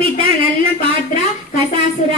ತಪ್ಪಿದ್ದ ನನ್ನ ಪಾತ್ರ ಕಸಾಸುರ.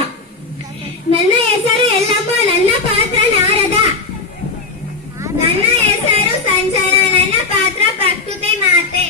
ನನ್ನ ಹೆಸರು ಎಲ್ಲಮ್ಮ, ನನ್ನ ಪಾತ್ರ ನಾರದ. ನನ್ನ ಹೆಸರು ಸಂಜನ, ನನ್ನ ಪಾತ್ರ ಪ್ರಕೃತಿ ಮಾತೆ.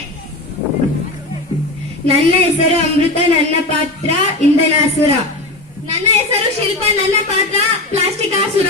ನನ್ನ ಹೆಸರು ಅಮೃತ, ನನ್ನ ಪಾತ್ರ ಇಂಧನಾಸುರ. ನನ್ನ ಹೆಸರು ಶಿಲ್ಪ, ನನ್ನ ಪಾತ್ರ ಪ್ಲಾಸ್ಟಿಕಾಸುರ.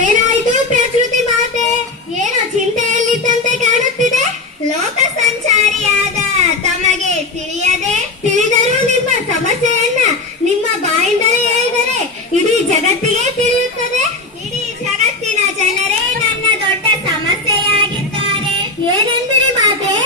ಏನಾಯಿತು ಪ್ರಕೃತಿ ಮಾತೆ? ಏನೋ ಚಿಂತೆಯಲ್ಲಿದ್ದಂತೆ ಕಾಣುತ್ತಿದೆ. ಲೋಕ ಸಂಚಾರಿಯಾದ ತಮಗೆ ತಿಳಿದರೂ ನಿಮ್ಮ ಸಮಸ್ಯೆಯನ್ನ ನಿಮ್ಮ ಬಾಯಿಂದಲೇ ಹೇಳಿದರೆ ಇಡೀ ಜಗತ್ತಿಗೆ ತಿಳಿಯುತ್ತದೆ. ಇಡೀ ಜಗತ್ತಿನ ಜನರೇ ನನ್ನ ದೊಡ್ಡ ಸಮಸ್ಯೆಯಾಗಿದ್ದಾರೆ. ಏನೆಂದರೆ ಮಾತೆ,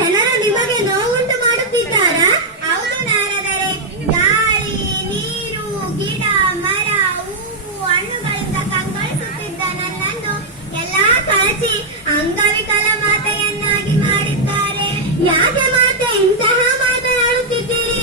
ಜನರು ನಿಮಗೆ ನೋವುಂಟು ಮಾಡುತ್ತಿದ್ದಾರಾ? ಹೌದು ನಾರದರೆ, ಗಾಳಿ, ನೀರು, ಗಿಡ, ಮರ, ಹೂವು, ಹಣ್ಣುಗಳಿಂದ ಕಂಗೊಳಿಸುತ್ತಿದ್ದ ನನ್ನನ್ನು ಎಲ್ಲಾ ಕಳಚಿ ಅಂಗವಿಕಲ ಮಾತೆಯನ್ನಾಗಿ ಮಾಡಿದ್ದಾರೆ. ಯಾಕೆ ಮಾತೆ ಇಂತಹ ಮಾತನಾಡುತ್ತಿದ್ದೀರಿ?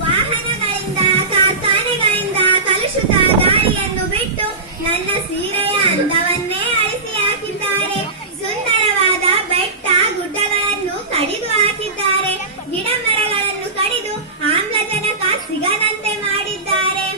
ವಾಹನಗಳಿಂದ, ಕಾರ್ಖಾನೆಗಳಿಂದ ಕಲುಷಿತ ಗಾಳಿಯನ್ನು ಬಿಟ್ಟು ನನ್ನ ಸೀರೆಯ ಅಂದವನ್ನೇ ಅಳಿಸಿ ಹಾಕಿದ್ದಾರೆ. ಸುಂದರವಾದ ಬೆಟ್ಟ ಗುಡ್ಡಗಳನ್ನು ಕಡಿದು ಹಾಕಿದ್ದಾರೆ. ಗಿಡ ಮರಗಳನ್ನು ಕಡಿದು ಆಮ್ಲಜನಕ ಸಿಗದಂತೆ ಮಾಡಿದ್ದಾರೆ.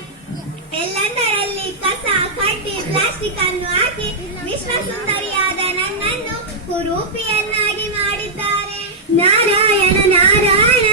ಎಲ್ಲೆಂದರಲ್ಲಿ ಕಸ, ಕಡ್ಡಿ, ಪ್ಲಾಸ್ಟಿಕ್ ಅನ್ನು ಹಾಕಿ ವಿಶ್ವ ಸುಂದರಿಯಾದ ನನ್ನನ್ನು ಕುರೂಪಿಯನ್ನಾಗಿ ಮಾಡಿದ್ದಾರೆ. ನಾರಾಯಣ ನಾರಾಯಣ,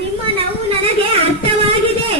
ನಿಮ್ಮ ನೋವು ನನಗೆ ಅರ್ಥವಾಗಿದೆ.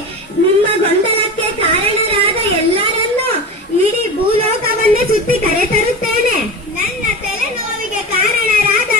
ನಿಮ್ಮ ಗೊಂದಲಕ್ಕೆ ಕಾರಣರಾದ ಎಲ್ಲರನ್ನೂ ಇಡೀ ಭೂಲೋಕವನ್ನೇ ಸುತ್ತಿ ಕರೆತರುತ್ತೇನೆ. ನನ್ನ ತಲೆನೋವಿಗೆ ಕಾರಣರಾದ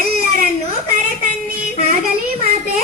ಎಲ್ಲರನ್ನೂ ಕರೆತನ್ನಿ. ಆಗಲಿ ಮಾತೆ.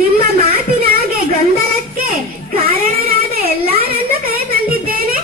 ನಿಮ್ಮ ಮಾತಿನ ಹಾಗೆ ಗೊಂದಲಕ್ಕೆ ಕಾರಣರಾದ ಎಲ್ಲರನ್ನೂ ಕರೆ ತಂದಿದ್ದೇನೆ.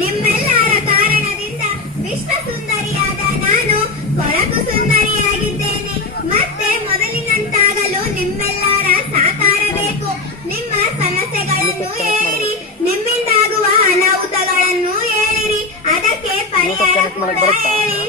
ನಿಮ್ಮೆಲ್ಲರ ಕಾರಣದಿಂದ ವಿಶ್ವ ಸುಂದರಿಯಾದ ನಾನು ಕೊಳಕು ಸುಂದರಿಯಾಗಿದ್ದೇನೆ. ಮತ್ತೆ ಮೊದಲಿನಂತಾಗಲು ನಿಮ್ಮೆಲ್ಲರ ಸಹಕಾರ ಬೇಕು. ನಿಮ್ಮ ಸಮಸ್ಯೆಗಳನ್ನು ಹೇಳಿರಿ, ನಿಮ್ಮಿಂದಾಗುವ ಅನಾಹುತಗಳನ್ನು ಹೇಳಿರಿ, ಅದಕ್ಕೆ ಪರಿಹಾರ ಕೂಡ ಹೇಳಿ.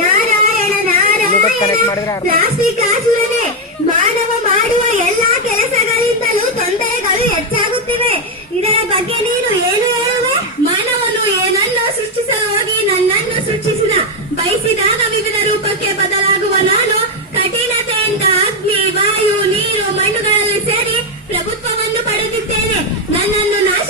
ನಾರಾಯಣ ನಾರಾಯಣ, ಪ್ಲಾಸ್ಟಿಕಾಸುರನೇ, ಮಾನವ ಮಾಡುವ ಎಲ್ಲಾ ಕೆಲಸಗಳಿಂದಲೂ ತೊಂದರೆಗಳು ಹೆಚ್ಚಾಗುತ್ತಿವೆ. ಇದರ ಬಗ್ಗೆ ನೀನು ಏನು ಹೇಳುವೆ? ಮಾನವನು ಏನನ್ನೋ ಸೃಷ್ಟಿಸಲು ಹೋಗಿ ನನ್ನನ್ನು ಸೃಷ್ಟಿಸಿದ. ಬಯಸಿದಾಗ ವಿವಿಧ ರೂಪಕ್ಕೆ ಬದಲಾಗುವ ನಾನು ಕಠಿಣತೆಯಿಂದ ಅಗ್ನಿ, ವಾಯು, ನೀರು, ಮಣ್ಣುಗಳಲ್ಲಿ ಸೇರಿ ಪ್ರಭುತ್ವವನ್ನು ಪಡೆದಿದ್ದೇನೆ. ನನ್ನನ್ನು ನಾಶ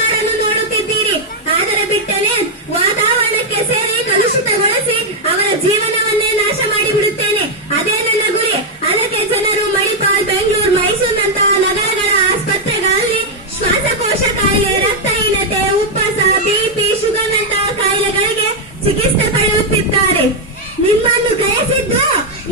ಮಾಡಲು ನೋಡುತ್ತಿದ್ದೀರಿ. ಆದರೆ ಬಿಟ್ಟನೆ ವಾತಾವರಣಕ್ಕೆ ಸೇರಿ ಕಲುಷಿತಗೊಳಿಸಿ ಅವರ ಜೀವನವನ್ನೇ ನಾಶ ಮಾಡಿಬಿಡುತ್ತೇನೆ. ಅದೇ ನನ್ನ ಗುರಿ. ಅದಕ್ಕೆ ಜನರು ಮಣಿಪಾಲ್, ಬೆಂಗಳೂರು, ಮೈಸೂರಿನಂತಹ ನಗರಗಳ ಆಸ್ಪತ್ರೆಗಳಲ್ಲಿ ಶ್ವಾಸಕೋಶ ಕಾಯಿಲೆ, ರಕ್ತಹೀನತೆ, ಉಪ್ಪಸ, ಬಿಪಿ, ಶುಗರ್ನಂತಹ ಕಾಯಿಲೆಗಳಿಗೆ ಚಿಕಿತ್ಸೆ ಪಡೆಯುತ್ತಿದ್ದಾರೆ. ನಿಮ್ಮನ್ನು ಕರೆಸಿದ್ದು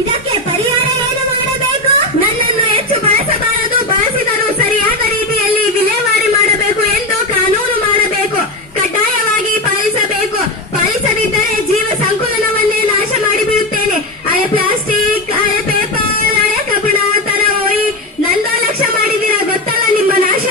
ಇದಕ್ಕೆ ಪರಿಹಾರ ಏನು ಮಾಡಬೇಕು? ನನ್ನನ್ನು ಹೆಚ್ಚು ಬಳಸಬಾರದು, ಬಳಸಿದರೂ ಸರಿಯಾದ ರೀತಿಯಲ್ಲಿ ವಿಲೇವಾರಿ ಮಾಡಬೇಕು ಎಂದು ಕಾನೂನು ಮಾಡಬೇಕು, ಕಡ್ಡಾಯವಾಗಿ ಪಾಲಿಸಬೇಕು. ಪಾಲಿಸದಿದ್ದರೆ ಜೀವ ಸಂಕುಲನವನ್ನೇ ನಾಶ ಮಾಡಿಬಿಡುತ್ತೇನೆ. ಹಳೆ ಪ್ಲಾಸ್ಟಿಕ್, ಹಳೆ ಪೇಪರ್, ಹಳೆ ಕಬ್ಬಣ, ತರವೋಯಿ ನಂದೋ ಲಕ್ಷ್ಯ ಮಾಡಿದಿರ, ಗೊತ್ತಲ್ಲ ನಿಮ್ಮ ನಾಶ.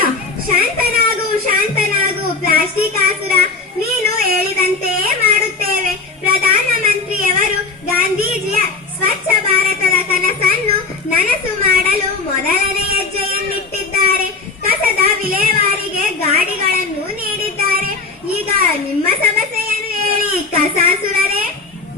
ಶಾಂತನಾಗು ಶಾಂತನಾಗು ಪ್ಲಾಸ್ಟಿಕಾಸುರ, ನೀನು ಹೇಳಿದಂತೆಯೇ ಮಾಡುತ್ತೇವೆ. ಪ್ರಧಾನಮಂತ್ರಿಯವರು ಗಾಂಧೀಜಿಯ ಸ್ವಚ್ಛ ಭಾರತದ ಕನಸನ್ನು ನನಸು ಮಾಡಲು ಮೊದಲನೇ ಹೆಜ್ಜೆಯನ್ನಿಟ್ಟಿದ್ದಾರೆ. ಕಸದ ವಿಲೇವಾರಿಗೆ ಗಾಡಿಗಳನ್ನು ನೀಡಿದ್ದಾರೆ. ಈಗ ನಿಮ್ಮ ಸಮಸ್ಯೆಯನ್ನು ಹೇಳಿ ಕಸಾಸುರರೇ.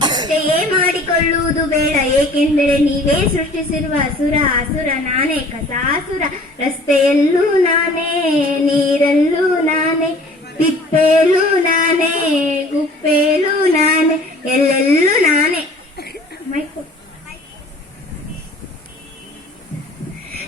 ಅಷ್ಟೆಯೇ ಮಾಡಿಕೊಳ್ಳುವುದು ಬೇಡ, ಏಕೆಂದರೆ ನೀವೇ ಸೃಷ್ಟಿಸಿರುವ ಅಸುರ ನಾನೇ ಕಸಾಸುರ. ರಸ್ತೆಯಲ್ಲೂ ನಾನೇ, ನೀರಲ್ಲೂ ನಾನೇ, ತಿಪ್ಪೇಲೂ ನಾನೇ, ಗುಪ್ಪೇಲೂ ನಾನೇ, ಎಲ್ಲೆಲ್ಲೂ ನಾನೇ.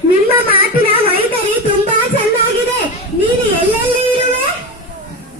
ನಿಮ್ಮ ಮಾತಿನ ವೈಖರಿ ತುಂಬಾ ಚೆನ್ನಾಗಿದೆ. ನೀನು ಎಲ್ಲೆಲ್ಲೂ ಇರುವೆ?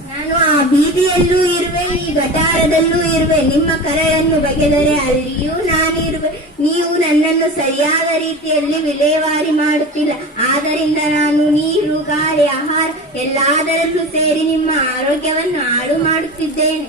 ನಾನು ಆ ಬೀದಿಯಲ್ಲೂ ಇರುವೆ, ಈ ಗಟಾರದಲ್ಲೂ ಇರುವೆ. ನಿಮ್ಮ ಕರೆಯನ್ನು ಬಗೆದರೆ ಅಲ್ಲಿಯೂ ನಾನಿರುವೆ. ನೀವು ನನ್ನನ್ನು ಸರಿಯಾದ ರೀತಿಯಲ್ಲಿ ವಿಲೇವಾರಿ ಮಾಡುತ್ತಿಲ್ಲ. ಆದ್ದರಿಂದ ನಾನು ನೀರು, ಗಾಳಿ, ಆಹಾರ ಎಲ್ಲದರಲ್ಲೂ ಸೇರಿ ನಿಮ್ಮ ಆರೋಗ್ಯವನ್ನು ಹಾಳು ಮಾಡುತ್ತಿದ್ದೇನೆ.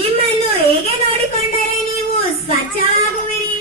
ನಿಮ್ಮನ್ನು ಹೇಗೆ ನೋಡಿಕೊಂಡರೆ ನೀವು ಸ್ವಚ್ಛವಾಗುವಿರಿ?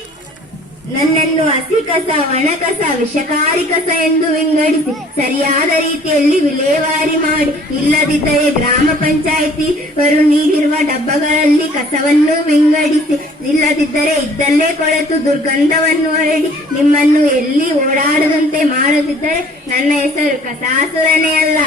ನನ್ನನ್ನು ಹಸಿ ಕಸ, ಒಣ ಕಸ, ವಿಷಕಾರಿ ಕಸ ಎಂದು ವಿಂಗಡಿಸಿ ಸರಿಯಾದ ರೀತಿಯಲ್ಲಿ ವಿಲೇವಾರಿ ಮಾಡಿ. ಇಲ್ಲದಿದ್ದರೆ ಗ್ರಾಮ ಪಂಚಾಯಿತಿ ಅವರು ನೀಡಿರುವ ಡಬ್ಬಗಳಲ್ಲಿ ಕಸವನ್ನು ವಿಂಗಡಿಸಿ. ಇಲ್ಲದಿದ್ದರೆ ಇದ್ದಲ್ಲೇ ಕೊಳೆತು ದುರ್ಗಂಧವನ್ನು ಹರಡಿ ನಿಮ್ಮನ್ನು ಎಲ್ಲಿ ಓಡಾಡದಂತೆ ಮಾಡದಿದ್ದರೆ ನನ್ನ ಹೆಸರು ಕಸಾಸುರನೇ ಅಲ್ಲ.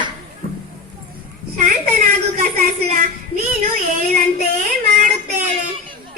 ಶಾಂತನಾಗು ಕಸಾಸುರ, ನೀನು ಹೇಳಿದಂತೆಯೇ ಮಾಡುತ್ತೇವೆ.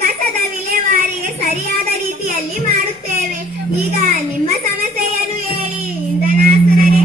ಕಸದ ವಿಲೇವಾರಿಗೆ ಸರಿಯಾದ ರೀತಿಯಲ್ಲಿ ಮಾಡುತ್ತೇವೆ. ಈಗ ನಿಮ್ಮ ಸಮಸ್ಯೆಯನ್ನು ಹೇಳಿ ಇಂಧನಾಸುರರೇ.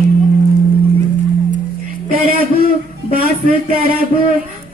ಕರಬು ಬಾಸು ಕರಬು,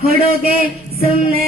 ಹೊಡೋಗೆ ಸುಮ್ನೆ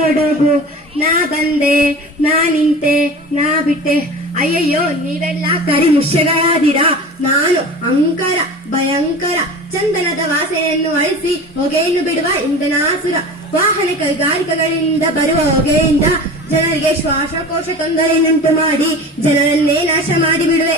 ಹೊಡೋಗು. ನಾ ಬಂದೆ, ನಾ ನಿಂತೆ, ನಾ ಬಿಟ್ಟೆ. ಅಯ್ಯಯ್ಯೋ, ನೀವೆಲ್ಲ ಕರಿ ಮುಷ್ಯಗಳಾದಿರಾ. ನಾನು ಅಂಕರ ಭಯಂಕರ ಚಂದನದ ವಾಸನೆಯನ್ನು ಅಳಿಸಿ ಹೊಗೆಯನ್ನು ಬಿಡುವ ಇಂಧನಾಸುರ. ವಾಹನ ಕೈಗಾರಿಕೆಗಳಿಂದ ಬರುವ ಹೊಗೆಯಿಂದ ಜನರಿಗೆ ಶ್ವಾಸಕೋಶ ತೊಂದರೆಯನ್ನುಂಟು ಮಾಡಿ ಜನರನ್ನೇ ನಾಶ ಮಾಡಿಬಿಡುವೆ.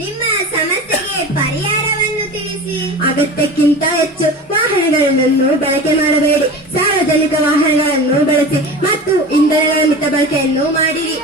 ನಿಮ್ಮ ಸಮಸ್ಯೆಗೆ ಪರಿಹಾರವನ್ನು ತಿಳಿಸಿ. ಅಗತ್ಯಕ್ಕಿಂತ ಹೆಚ್ಚು ವಾಹನಗಳನ್ನು ಬಳಕೆ ಮಾಡಬೇಡಿ. ಸಾರ್ವಜನಿಕ ವಾಹನಗಳನ್ನು ಬಳಸಿ ಮತ್ತು ಇಂಧನಗಳ ಮಿತ ಬಳಕೆಯನ್ನು ಮಾಡಿರಿ.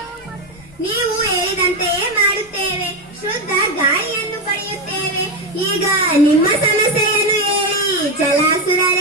ನೀವು ಹೇಳಿದಂತೆಯೇ ಮಾಡುತ್ತೇವೆ. ಶುದ್ಧ ಗಾಳಿಯನ್ನು ಪಡೆಯುತ್ತೇವೆ. ಈಗ ನಿಮ್ಮ ಸಮಸ್ಯೆಯನ್ನು ಹೇಳಿ ಜಲಾಸುರರೇ.